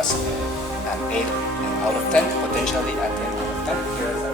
was an 8 out of 10, potentially a 10 out of 10. Here is the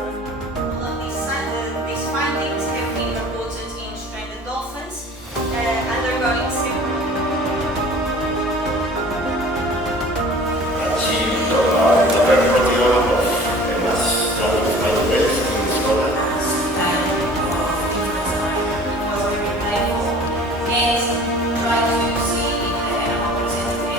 These findings have been reported in stranded dolphins undergoing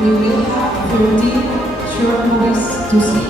we will have 30 short movies to see.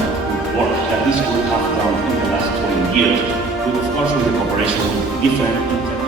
Work that this group have done in the last 20 years, but of course with the cooperation with different